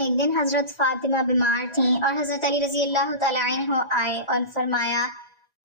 ایک دن حضرت فاطمہ بیمار تھیں اور حضرت علی رضی اللہ تعالیٰ عنہ آئے اور فرمایا،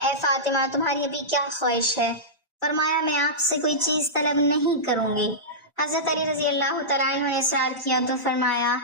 اے فاطمہ تمہاری ابھی کیا خواہش ہے؟ فرمایا، میں آپ سے کوئی چیز طلب نہیں کروں گی۔ حضرت علی رضی اللہ تعالیٰ عنہ نے اصرار کیا تو فرمایا،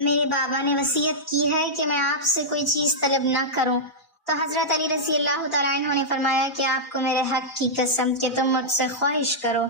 میرے بابا نے وصیت کی ہے کہ میں آپ سے کوئی چیز طلب نہ کروں۔ تو حضرت علی رضی اللہ تعالیٰ عنہ نے فرمایا کہ آپ کو میرے حق کی قسم کہ تم مجھ سے خواہش کرو۔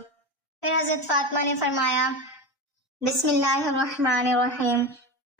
پھر حضرت فاطمہ نے فرمایا، بسم اللہ الرحمن الرحیم۔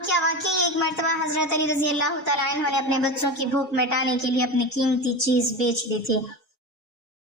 کیا واقعی ایک مرتبہ حضرت علی رضی اللہ تعالیٰ عنہ نے اپنے بچوں کی بھوک مٹانے کے لیے اپنی قیمتی چیز بیچ دی تھی،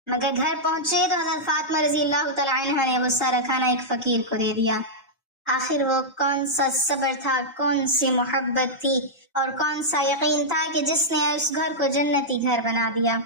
مگر گھر پہنچے تو حضرت فاطمہ رضی اللہ تعالیٰ عنہ نے وہ سارا کھانا ایک فقیر کو دے دیا۔ آخر وہ کون سا صبر تھا، کون سی محبت تھی اور کون سا یقین تھا کہ جس نے اس گھر کو جنتی گھر بنا دیا۔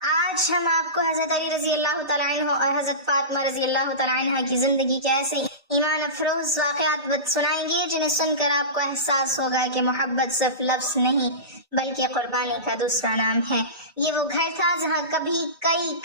آج ہم آپ کو حضرت علی رضی اللہ تعالیٰ عنہ اور حضرت فاطمہ رضی اللہ تعالیٰ عنہ کی زندگی کے ایسے ایمان افروز واقعات سنائیں گے جنہیں سن کر آپ کو احساس ہوگا کہ محبت صرف لفظ نہیں بلکہ قربانی کا دوسرا نام ہے۔ یہ وہ گھر تھا جہاں کبھی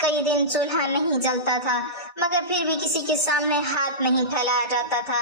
کئی دن چولہا نہیں جلتا تھا، مگر پھر بھی کسی کے سامنے ہاتھ نہیں پھیلایا جاتا تھا۔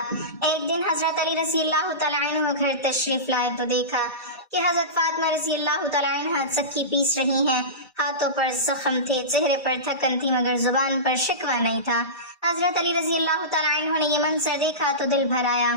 ایک دن حضرت علی رضی اللہ تعالیٰ عنہ گھر تشریف لائے تو دیکھا کہ حضرت فاطمہ رضی اللہ تعالیٰ عنہ چکی پیس رہی ہیں، ہاتھوں پر زخم تھے، چہرے پر تھکن تھی، مگر زبان پر شکوہ نہیں تھا۔ حضرت علی رضی اللہ تعالیٰ عنہ نے یہ منظر دیکھا تو دل بھر آیا۔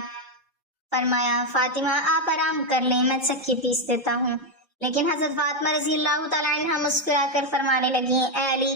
فرمایا، فاطمہ آپ آرام کر لیں، میں چکی پیس دیتا ہوں۔ لیکن حضرت فاطمہ رضی اللہ تعالیٰ عنہ مسکرا کر فرمانے لگی، اے علی،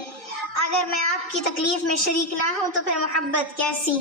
اگر میں آپ کی تکلیف میں شریک نہ ہوں تو پھر محبت کیسی؟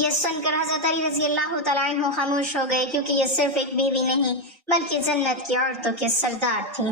یہ سن کر حضرت علی رضی اللہ تعالیٰ عنہ خاموش ہو گئے، کیونکہ یہ صرف ایک بیوی نہیں بلکہ جنت کی عورتوں کے سردار تھی۔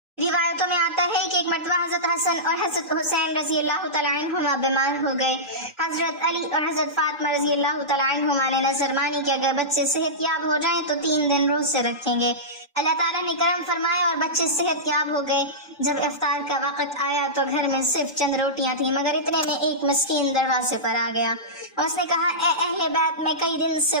روایتوں میں آتا ہے کہ ایک مرتبہ حضرت حسن اور حضرت حسین رضی اللہ تعالیٰ عنہما بیمار ہو گئے۔ حضرت علی اور حضرت فاطمہ رضی اللہ تعالیٰ عنہما نے نظر مانی کہ اگر بچے صحت یاب ہو جائیں تو 3 دن روزے رکھیں گے۔ اللہ تعالیٰ نے کرم فرمایا اور بچے صحت یاب ہو گئے۔ جب افطار کا وقت آیا تو گھر میں صرف چند روٹیاں تھیں، مگر اتنے میں ایک مسکین دروازے پر آ گیا۔ اس نے کہا، اے اہل بیت، میں کئی دن سے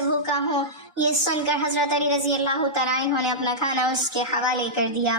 بھوکا ہوں۔ یہ سن کر حضرت علی رضی اللہ تعالیٰ عنہ نے اپنا کھانا اس کے حوالے کر دیا۔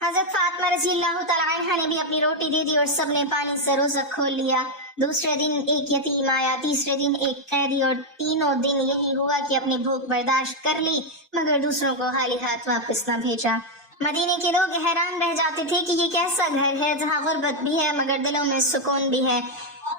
حضرت فاطمہ رضی اللہ تعالیٰ عنہ نے بھی اپنی روٹی دے دی اور سب نے پانی سے روزہ کھول لیا۔ دوسرے دن ایک یتیم آیا، تیسرے دن ایک قیدی، اور تینوں دن یہی ہوا کہ اپنی بھوک برداشت کر لی مگر دوسروں کو خالی ہاتھ واپس نہ بھیجا۔ مدینے کے لوگ حیران رہ جاتے تھے کہ یہ کیسا گھر ہے جہاں غربت بھی ہے مگر دلوں میں سکون بھی ہے۔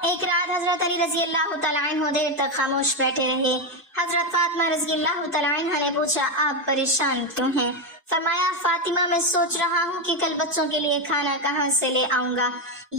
ایک رات حضرت علی رضی اللہ تعالیٰ عنہ دیر تک خاموش بیٹھے رہے۔ حضرت فاطمہ رضی اللہ تعالیٰ عنہ نے پوچھا، آپ پریشان کیوں ہیں؟ فرمایا، فاطمہ میں سوچ رہا ہوں کہ کل بچوں کے لیے کھانا کہاں سے لے آؤں گا۔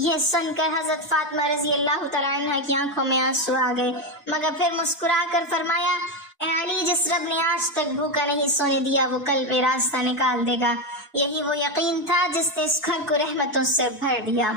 یہ سن کر حضرت فاطمہ رضی اللہ تعالیٰ عنہ کی آنکھوں میں آنسو آ گئے، مگر پھر مسکرا کر فرمایا، اے علی، جس رب نے آج تک بھوکا نہیں سونے دیا وہ کل بے راستہ نکال دے گا۔ یہی وہ یقین تھا جس نے اس گھر کو رحمتوں سے بھر دیا۔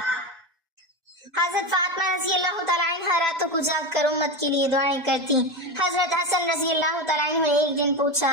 حضرت فاطمہ رضی اللہ تعالیٰ عنہ راتوں کو جاگ کر امت کے لیے دعائیں کرتی۔ حضرت حسن رضی اللہ تعالیٰ عنہ نے ایک دن پوچھا،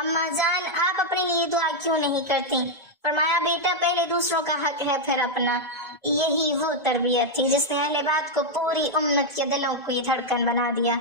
اماں جان، آپ اپنے لیے دعا کیوں نہیں کرتی؟ فرمایا، بیٹا، پہلے دوسروں کا حق ہے پھر اپنا۔ یہی وہ تربیت تھی جس نے اہل بیت کو پوری امت کے دلوں کو دھڑکن بنا دیا۔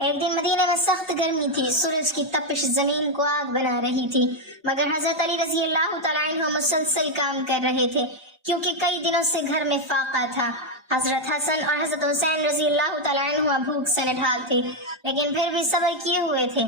ایک دن مدینہ میں سخت گرمی تھی، سورج کی تپش زمین کو آگ بنا رہی تھی، مگر حضرت علی رضی اللہ تعالیٰ عنہ مسلسل کام کر رہے تھے کیونکہ کئی دنوں سے گھر میں فاقہ تھا۔ حضرت حسن اور حضرت حسین رضی اللہ تعالیٰ عنہ بھوک سے نڈھال تھے لیکن پھر بھی صبر کیے ہوئے تھے۔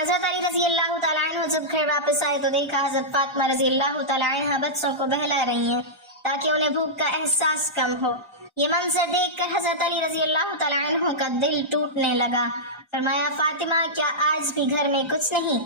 حضرت علی رضی اللہ تعالیٰ عنہ جب گھر واپس آئے تو دیکھا حضرت فاطمہ رضی اللہ تعالیٰ عنہ بچوں کو بہلا رہی ہیں تاکہ انہیں بھوک کا احساس کم ہو۔ یہ منظر دیکھ کر حضرت علی رضی اللہ تعالیٰ عنہ کا دل ٹوٹنے لگا۔ فرمایا، فاطمہ، کیا آج بھی گھر میں کچھ نہیں؟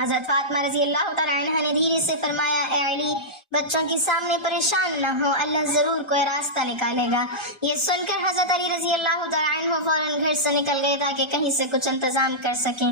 حضرت فاطمہ رضی اللہ تعالیٰ عنہ نے دھیرے سے فرمایا، اے علی، بچوں کے سامنے پریشان نہ ہو، اللہ ضرور کوئی راستہ نکالے گا۔ یہ سن کر حضرت علی رضی اللہ تعالیٰ عنہ فوراً گھر سے نکل گئے تاکہ کہیں سے کچھ انتظام کر سکیں۔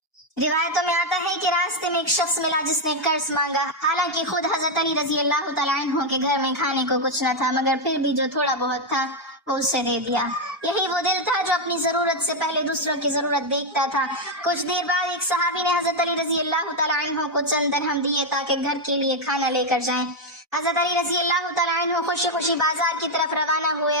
روایتوں میں آتا ہے کہ راستے میں ایک شخص ملا جس نے قرض مانگا، حالانکہ خود حضرت علی رضی اللہ تعالیٰ عنہ کے گھر میں کھانے کو کچھ نہ تھا، مگر پھر بھی جو تھوڑا بہت تھا وہ اسے دے دیا۔ یہی وہ دل تھا جو اپنی ضرورت سے پہلے دوسروں کی ضرورت دیکھتا تھا۔ کچھ دیر بعد ایک صحابی نے حضرت علی رضی اللہ تعالیٰ عنہ کو چند درہم دیے تاکہ گھر کے لیے کھانا لے کر جائیں۔ حضرت علی رضی اللہ تعالیٰ عنہ خوشی خوشی بازار کی طرف روانہ ہوئے۔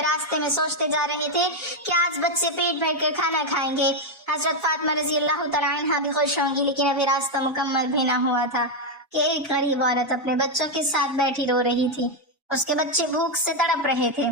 راستے میں سوچتے جا رہے تھے کہ آج بچے پیٹ بھر کر کھانا کھائیں گے۔ حضرت فاطمہ رضی اللہ تعالیٰ عنہ بھی خوش ہوں گی، لیکن ابھی راستہ مکمل بھی نہ ہوا تھا کہ ایک غریب عورت اپنے بچوں کے ساتھ بیٹھی رو رہی تھی۔ اس کے بچے بھوک سے تڑپ رہے تھے۔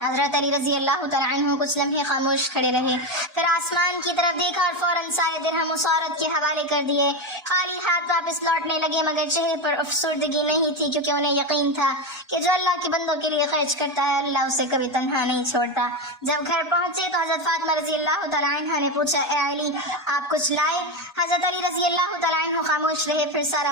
حضرت علی رضی اللہ تعالیٰ عنہ کچھ لمحے خاموش کھڑے رہے، پھر آسمان کی طرف دیکھا اور فوراً سارے درہم اس عورت کے حوالے کر دیے۔ خالی ہاتھ واپس لوٹنے لگے، مگر چہرے پر افسردگی نہیں تھی، کیونکہ انہیں یقین تھا کہ جو اللہ کے بندوں کے لیے خرچ کرتا ہے اللہ اسے کبھی تنہا نہیں چھوڑتا۔ جب گھر پہنچے تو حضرت فاطمہ رضی اللہ تعالیٰ عنہ نے پوچھا، اے علی آپ کچھ لائے؟ حضرت علی رضی اللہ تعالیٰ عنہ خاموش رہے، پھر سارا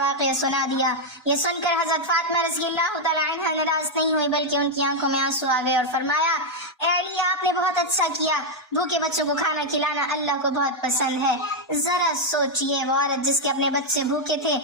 واقعہ سنا دیا۔ یہ سن کر حضرت فاطمہ رضی اللہ تعالیٰ عنہ ناراض نہیں ہوئی، بلکہ ان کی آنکھوں میں آنسو آ گئے اور فرمایا، اے علی آپ نے بہت اچھا کیا، بھوکے بچوں کو کھانا کھلانا اللہ کو بہت پسند ہے۔ ذرا سوچئے، وہ عورت جس کے اپنے بچے بھوکے تھے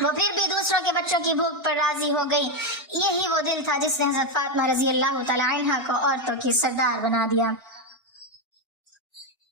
وہ پھر بھی دوسروں کے بچوں کی بھوک پر راضی ہو گئی۔ یہی وہ دل تھا جس نے حضرت فاطمہ رضی اللہ تعالیٰ عنہ کو عورتوں کی سردار بنا دیا۔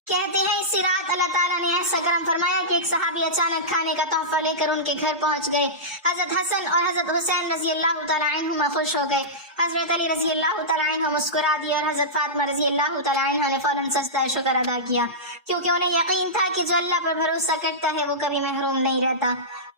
کہتے ہیں اسی رات اللہ تعالیٰ نے ایسا کرم فرمایا کہ ایک صحابی اچانک کھانے کا تحفہ لے کر ان کے گھر پہنچ گئے۔ حضرت حسن اور حضرت حسین رضی اللہ تعالیٰ عنہما خوش ہو گئے۔ حضرت علی رضی اللہ تعالیٰ عنہ مسکرا دیے اور حضرت فاطمہ رضی اللہ تعالیٰ عنہ نے فوراً سجدہ شکر ادا کیا، کیونکہ انہیں یقین تھا کہ جو اللہ پر بھروسہ کرتا ہے وہ کبھی محروم نہیں رہتا۔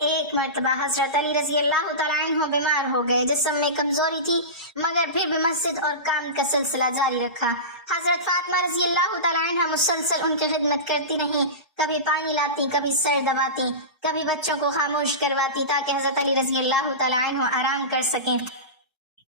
ایک مرتبہ حضرت علی رضی اللہ تعالیٰ عنہ بیمار ہو گئے، جسم میں کمزوری تھی، مگر پھر بھی مسجد اور کام کا سلسلہ جاری رکھا۔ حضرت فاطمہ رضی اللہ تعالیٰ عنہ مسلسل ان کی خدمت کرتی رہیں، کبھی پانی لاتی، کبھی سر دباتی، کبھی بچوں کو خاموش کرواتی، تاکہ حضرت علی رضی اللہ تعالیٰ عنہ آرام کر سکیں۔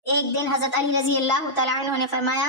ایک دن حضرت علی رضی اللہ تعالیٰ عنہ نے فرمایا،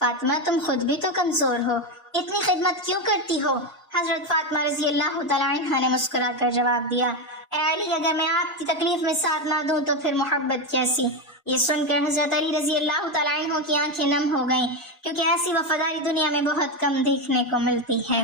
فاطمہ تم خود بھی تو کمزور ہو، اتنی خدمت کیوں کرتی ہو؟ حضرت فاطمہ رضی اللہ تعالیٰ عنہ نے مسکرا کر جواب دیا، اے علی اگر میں آپ کی تکلیف میں ساتھ نہ دوں تو پھر محبت کیسی؟ یہ سن کر حضرت علی رضی اللہ تعالیٰ عنہ کی آنکھیں نم ہو گئیں، کیونکہ ایسی وفاداری دنیا میں بہت کم دیکھنے کو ملتی ہے۔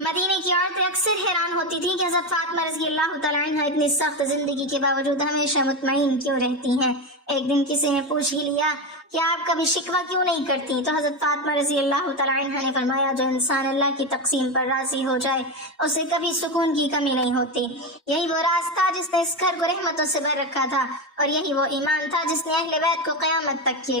مدینے کی عورتیں اکثر حیران ہوتی تھیں کہ حضرت فاطمہ رضی اللہ تعالیٰ عنہ اتنی سخت زندگی کے باوجود ہمیشہ مطمئن کیوں رہتی ہیں۔ ایک دن کسی نے پوچھ ہی لیا کہ آپ کبھی شکوہ کیوں نہیں کرتی؟ تو حضرت فاطمہ رضی اللہ تعالیٰ عنہ نے فرمایا، جو انسان اللہ کی تقسیم پر راضی ہو جائے اسے کبھی سکون کی کمی نہیں ہوتی۔ یہی وہ راز تھا جس نے اس گھر کو رحمتوں سے بھر رکھا تھا، اور یہی وہ ایمان تھا جس نے اہل بیت کو قیامت تک کے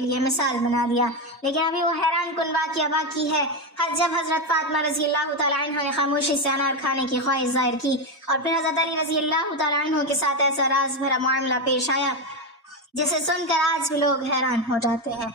لیے مثال بنا دیا۔ لیکن ابھی وہ حیران کن واقعہ باقی ہے۔ جب حضرت فاطمہ رضی اللہ تعالیٰ عنہ نے خاموشی سے انار کھانے کی خواہش ظاہر کی، اور پھر حضرت علی رضی اللہ تعالیٰ عنہ کے ساتھ ایسا راز بھرا معاملہ پیش آیا جسے سن کر آج بھی لوگ حیران ہو جاتے ہیں۔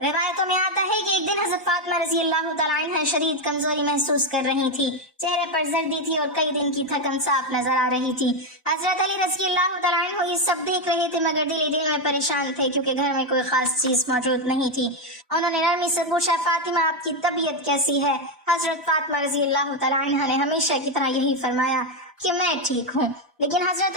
روایتوں میں آتا ہے کہ ایک دن حضرت فاطمہ رضی اللہ تعالیٰ عنہ شدید کمزوری محسوس کر رہی تھی، چہرے پر زردی تھی اور کئی دن کی تھکن صاف نظر آ رہی تھی۔ حضرت علی رضی اللہ تعالیٰ عنہ یہ سب دیکھ رہے تھے، مگر دل میں پریشان تھے، کیونکہ گھر میں کوئی خاص چیز موجود نہیں تھی۔ انہوں نے نرمی سے پوچھا، فاطمہ آپ کی طبیعت کیسی ہے؟ حضرت فاطمہ رضی اللہ تعالیٰ عنہ نے ہمیشہ کی طرح یہی فرمایا کہ میں ٹھیک ہوں۔ لیکن حضرت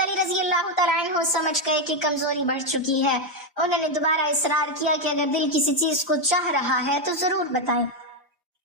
علی رضی اللہ تعالیٰ عنہ سمجھ گئے کہ کمزوری بڑھ چکی ہے۔ انہوں نے دوبارہ اصرار کیا کہ اگر دل کسی چیز کو چاہ رہا ہے تو ضرور بتائیں۔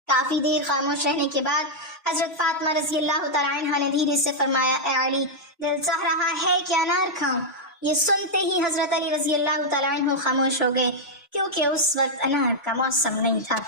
کافی دیر خاموش رہنے کے بعد حضرت فاطمہ رضی اللہ تعالیٰ عنہ نے دھیرے سے فرمایا، اے علی دل چاہ رہا ہے کہ انار کھاؤں؟ یہ سنتے ہی حضرت علی رضی اللہ تعالیٰ عنہ خاموش ہو گئے، کیونکہ اس وقت انار کا موسم نہیں تھا۔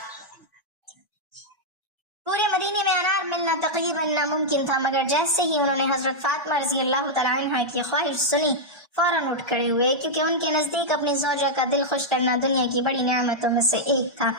پورے مدینے میں انار ملنا تقریباً ناممکن تھا، مگر جیسے ہی انہوں نے حضرت فاطمہ رضی اللہ تعالیٰ عنہ کی خواہش سنی فوراً اٹھ کھڑے ہوئے، کیونکہ ان کے نزدیک اپنی زوجہ کا دل خوش کرنا دنیا کی بڑی نعمتوں میں سے ایک تھا۔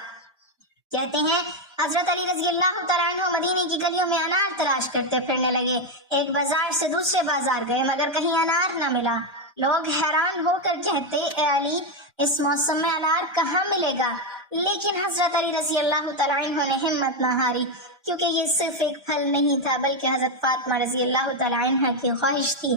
کہتے ہیں حضرت علی رضی اللہ تعالیٰ عنہ مدینے کی گلیوں میں انار تلاش کرتے پھرنے لگے، ایک بازار سے دوسرے بازار گئے مگر کہیں انار نہ ملا۔ لوگ حیران ہو کر کہتے، اے علی اس موسم میں انار کہاں ملے گا؟ لیکن حضرت علی رضی اللہ تعالیٰ عنہ نے ہمت نہ ہاری، کیونکہ یہ صرف ایک پھل نہیں تھا بلکہ حضرت فاطمہ رضی اللہ تعالیٰ عنہ کی خواہش تھی۔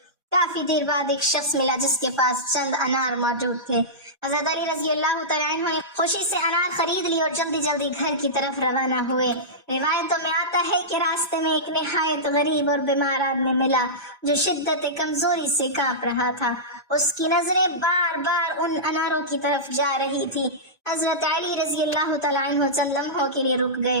کافی دیر بعد ایک شخص ملا جس کے پاس چند انار موجود تھے۔ حضرت علی رضی اللہ تعالیٰ عنہ نے خوشی سے انار خرید لی اور جلدی جلدی گھر کی طرف روانہ ہوئے۔ روایتوں میں آتا ہے کہ راستے میں ایک نہایت غریب اور بیمار آدمی ملا جو شدت کمزوری سے کانپ رہا تھا۔ اس کی نظریں بار بار ان اناروں کی طرف جا رہی تھی۔ حضرت علی رضی اللہ تعالیٰ عنہ چند لمحوں کے لیے رک گئے۔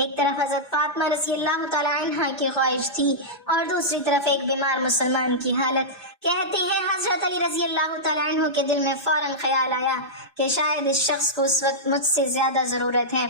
ایک طرف حضرت فاطمہ رضی اللہ تعالیٰ عنہ کی خواہش تھی اور دوسری طرف ایک بیمار مسلمان کی حالت۔ کہتے ہیں حضرت علی رضی اللہ تعالیٰ عنہ کے دل میں فوراً خیال آیا کہ شاید اس شخص کو اس وقت مجھ سے زیادہ ضرورت ہے۔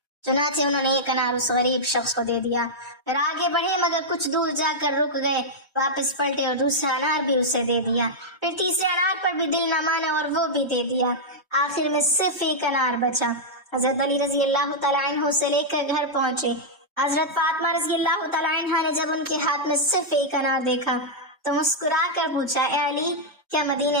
چنانچہ انہوں نے ایک انار اس غریب شخص کو دے دیا، پھر آگے بڑھے مگر کچھ دور جا کر رک گئے، واپس پلٹے اور دوسرا انار بھی اسے دے دیا، پھر تیسرے انار پر بھی دل نہ مانا اور وہ بھی دے دیا۔ آخر میں صرف ایک انار بچا۔ حضرت علی رضی اللہ تعالیٰ عنہ سے لے کر گھر پہنچے۔ حضرت فاطمہ رضی اللہ تعالیٰ عنہ نے جب ان کے ہاتھ میں صرف ایک انار دیکھا تو مسکرا کر پوچھا، اے علی کیا مدینے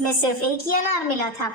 میں صرف ایک ہی انار ملا تھا؟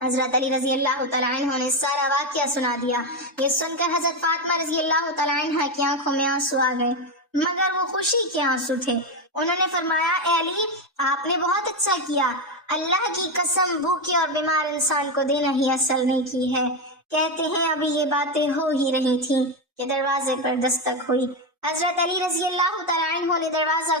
حضرت علی رضی اللہ تعالیٰ عنہ نے سارا واقعہ سنا دیا۔ یہ سن کر حضرت فاطمہ رضی اللہ تعالیٰ عنہ کی آنکھوں میں آنسو آ گئے، مگر وہ خوشی کے آنسو تھے۔ انہوں نے فرمایا، اے علی، آپ نے بہت اچھا کیا، اللہ کی قسم بھوکے اور بیمار انسان کو دینا ہی اصل نیکی ہے۔ کہتے ہیں ابھی یہ باتیں ہو ہی رہی تھیں کہ دروازے پر دستک ہوئی۔ حضرت علی رضی اللہ تعالیٰ عنہ نے دروازہ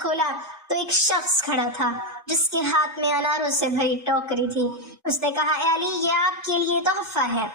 کھولا تو ایک شخص کھڑا تھا جس کے ہاتھ میں اناروں سے بھری ٹوکری تھی۔ اس نے کہا، اے علی، یہ آپ کے لیے تحفہ ہے۔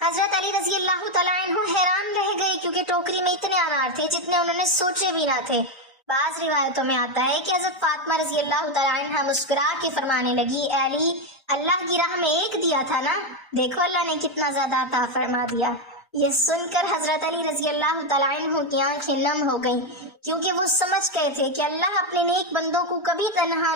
حضرت علی رضی اللہ تعالیٰ عنہ حیران رہ گئے کیونکہ ٹوکری میں اتنے انار تھے جتنے انہوں نے سوچے بھی نہ تھے۔ بعض روایتوں میں آتا ہے کہ حضرت فاطمہ رضی اللہ تعالیٰ عنہ مسکرا کے فرمانے لگی، اے علی، اللہ کی راہ میں ایک دیا تھا نا، دیکھو اللہ نے کتنا زیادہ عطا فرما دیا۔ یہ سن کر حضرت علی رضی اللہ تعالیٰ عنہ کی آنکھیں نم ہو گئیں، کیونکہ وہ سمجھ گئے تھے کہ اللہ اپنے نیک بندوں کو کبھی تنہا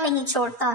نہیں چھوڑتا۔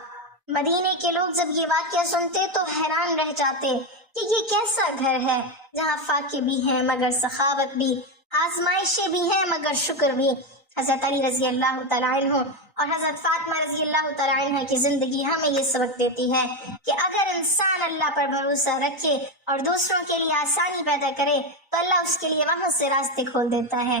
مدینے کے لوگ جب یہ واقعہ سنتے تو حیران رہ جاتے کہ یہ کیسا گھر ہے جہاں فاقے بھی ہیں مگر سخاوت بھی، آزمائشیں بھی ہیں مگر شکر بھی۔ حضرت علی رضی اللہ تعالیٰ عنہ اور حضرت فاطمہ رضی اللہ تعالیٰ عنہ کی زندگی ہمیں یہ سبق دیتی ہے کہ اگر انسان اللہ پر بھروسہ رکھے اور دوسروں کے لیے آسانی پیدا کرے تو اللہ اس کے لیے وہاں سے راستے کھول دیتا ہے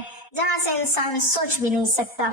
جہاں سے انسان سوچ بھی نہیں سکتا۔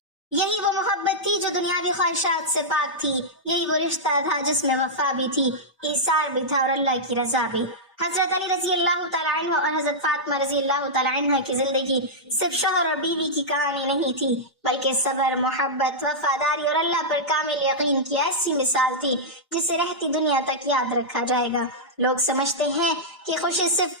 یہی وہ محبت تھی جو دنیاوی خواہشات سے پاک تھی، یہی وہ رشتہ تھا جس میں وفا بھی تھی، ایثار بھی تھا اور اللہ کی رضا بھی۔ حضرت علی رضی اللہ تعالیٰ عنہ اور حضرت فاطمہ رضی اللہ تعالیٰ عنہ کی زندگی صرف شوہر اور بیوی کی کہانی نہیں تھی، بلکہ صبر، محبت، وفاداری اور اللہ پر کامل یقین کی ایسی مثال تھی جسے رہتی دنیا تک یاد رکھا جائے گا۔ لوگ سمجھتے ہیں کہ خوشی صرف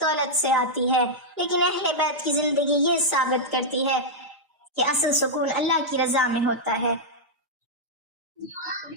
دولت سے آتی ہے، لیکن اہل بیت کی زندگی یہ ثابت کرتی ہے کہ اصل سکون اللہ کی رضا میں ہوتا ہے۔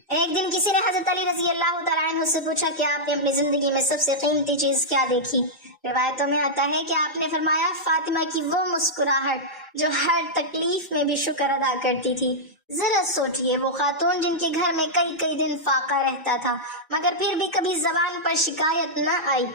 ایک دن کسی نے حضرت علی رضی اللہ تعالیٰ عنہ سے پوچھا کہ آپ نے اپنی زندگی میں سب سے قیمتی چیز کیا دیکھی؟ روایتوں میں آتا ہے کہ آپ نے فرمایا، فاطمہ کی وہ مسکراہٹ جو ہر تکلیف میں بھی شکر ادا کرتی تھی۔ ذرا سوچئے، وہ خاتون جن کے گھر میں کئی کئی دن فاقہ رہتا تھا مگر پھر بھی کبھی زبان پر شکایت نہ آئی۔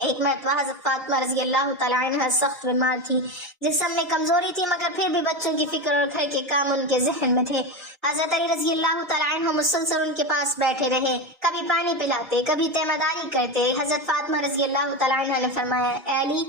ایک مرتبہ حضرت فاطمہ رضی اللہ تعالیٰ عنہ سخت بیمار تھی، جسم میں کمزوری تھی مگر پھر بھی بچوں کی فکر اور گھر کے کام ان کے ذہن میں تھے۔ حضرت علی رضی اللہ تعالیٰ عنہ مسلسل ان کے پاس بیٹھے رہے، کبھی پانی پلاتے، کبھی تیمارداری کرتے۔ حضرت فاطمہ رضی اللہ تعالیٰ عنہ نے فرمایا، اے علی،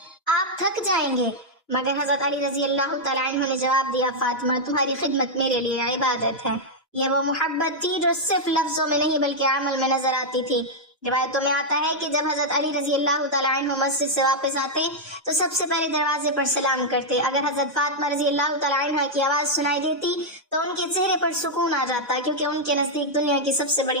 آپ تھک جائیں گے، مگر حضرت علی رضی اللہ تعالیٰ عنہ نے جواب دیا، فاطمہ، تمہاری خدمت میرے لیے عبادت ہے۔ یہ وہ محبت تھی جو صرف لفظوں میں نہیں بلکہ عمل میں نظر آتی تھی۔ روایتوں میں آتا ہے کہ جب حضرت علی رضی اللہ تعالیٰ عنہ مسجد سے واپس آتے تو سب سے پہلے دروازے پر سلام کرتے۔ اگر حضرت فاطمہ رضی اللہ تعالیٰ عنہ کی آواز سنائی دیتی تو ان کے چہرے پر سکون آ جاتا، کیونکہ ان کے نزدیک دنیا کی سب سے بڑی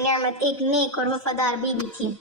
نعمت ایک نیک اور وفادار بیوی تھی۔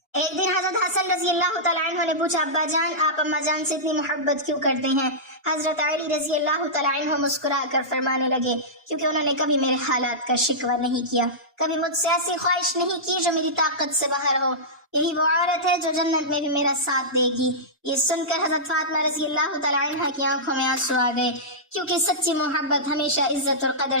ایک دن حضرت حسن رضی اللہ تعالیٰ عنہ نے پوچھا، ابا جان، آپ اماں جان سے اتنی محبت کیوں کرتے ہیں؟ حضرت علی رضی اللہ تعالیٰ عنہ مسکرا کر فرمانے لگے، کیونکہ انہوں نے کبھی میرے حالات کا شکوہ نہیں کیا، کبھی مجھ سے ایسی خواہش نہیں کی جو میری طاقت سے باہر ہو۔ یہی وہ عورت ہے جو جنت میں بھی میرا ساتھ دے گی۔ یہ سن کر حضرت فاطمہ رضی اللہ تعالیٰ عنہ کی آنکھوں میں آنسو آ گئے، کیونکہ سچی محبت ہمیشہ عزت اور قدر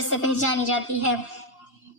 سے پہچانی جاتی ہے۔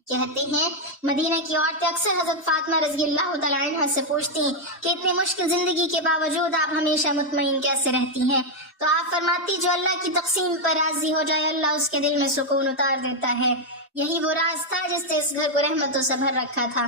کہتے ہیں مدینہ کی عورتیں اکثر حضرت فاطمہ رضی اللہ تعالیٰ عنہ سے پوچھتی کہ اتنی مشکل زندگی کے باوجود آپ ہمیشہ مطمئن کیسے رہتی ہیں؟ تو آپ فرماتی، جو اللہ کی تقسیم پر راضی ہو جائے اللہ اس کے دل میں سکون اتار دیتا ہے۔ یہی وہ راز تھا جس نے اس گھر کو رحمتوں سے بھر رکھا تھا۔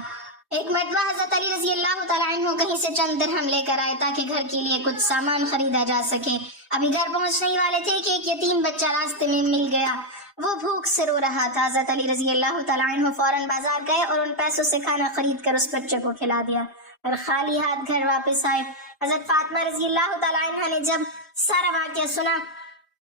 ایک مرتبہ حضرت علی رضی اللہ تعالیٰ عنہ کہیں سے چند درہم لے کر آئے تاکہ گھر کے لیے کچھ سامان خریدا جا سکے۔ ابھی گھر پہنچنے ہی والے تھے کہ ایک یتیم بچہ راستے میں مل گیا، وہ بھوک سے رو رہا تھا۔ حضرت علی رضی اللہ تعالیٰ عنہ فوراً بازار گئے اور ان پیسوں سے کھانا خرید کر اس بچے کو کھلا دیا اور خالی ہاتھ گھر واپس آئے۔ حضرت فاطمہ رضی اللہ تعالیٰ عنہ نے جب سارا واقعہ سنا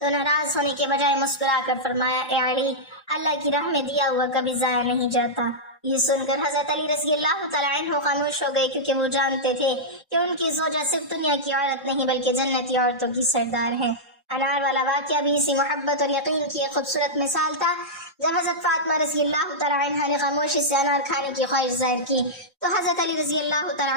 تو ناراض ہونے کے بجائے مسکرا کر فرمایا، اے علی، اللہ کی راہ میں دیا ہوا کبھی ضائع نہیں جاتا۔ یہ سن کر حضرت علی رضی اللہ تعالیٰ عنہ خاموش ہو گئے، کیونکہ وہ جانتے تھے کہ ان کی زوجہ صرف دنیا کی عورت نہیں بلکہ جنتی عورتوں کی سردار ہے۔ انار والا واقعہ بھی اسی محبت اور یقین کی ایک خوبصورت مثال تھا۔ جب حضرت فاطمہ رضی اللہ تعالیٰ عنہ نے خاموشی سے انار کھانے کی خواہش ظاہر کی تو حضرت علی رضی اللہ تعالیٰ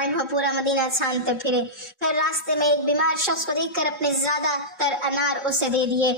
عنہ پورا مدینہ چھانتے پھرے، پھر راستے میں ایک بیمار شخص کو دیکھ کر اپنے زیادہ تر انار اسے دے دیے،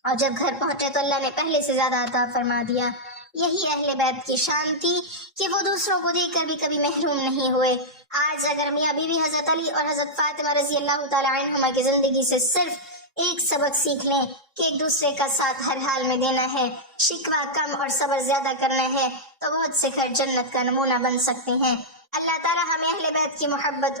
اور جب گھر پہنچے تو اللہ نے پہلے سے زیادہ عطا فرما دیا۔ یہی اہل بیت کی شان تھی کہ وہ دوسروں کو دیکھ کر بھی کبھی محروم نہیں ہوئے۔ آج اگر میاں بیوی حضرت علی اور حضرت فاطمہ رضی اللہ تعالیٰ عنہما کی زندگی سے صرف ایک سبق سیکھ لیں کہ ایک دوسرے کا ساتھ ہر حال میں دینا ہے، شکوہ کم اور صبر زیادہ کرنا ہے تو بہت سے گھر جنت کا نمونہ بن سکتے ہیں۔ اللہ تعالی ہمیں اہل بیت کی محبت،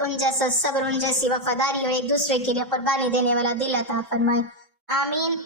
ان جیسا صبر، ان جیسی وفاداری اور ایک دوسرے کے لیے قربانی دینے والا دل عطا فرمائے، آمین۔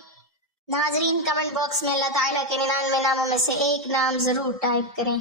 ناظرین، کمنٹ باکس میں اللہ تعالیٰ کے 99 ناموں میں سے ایک نام ضرور ٹائپ کریں۔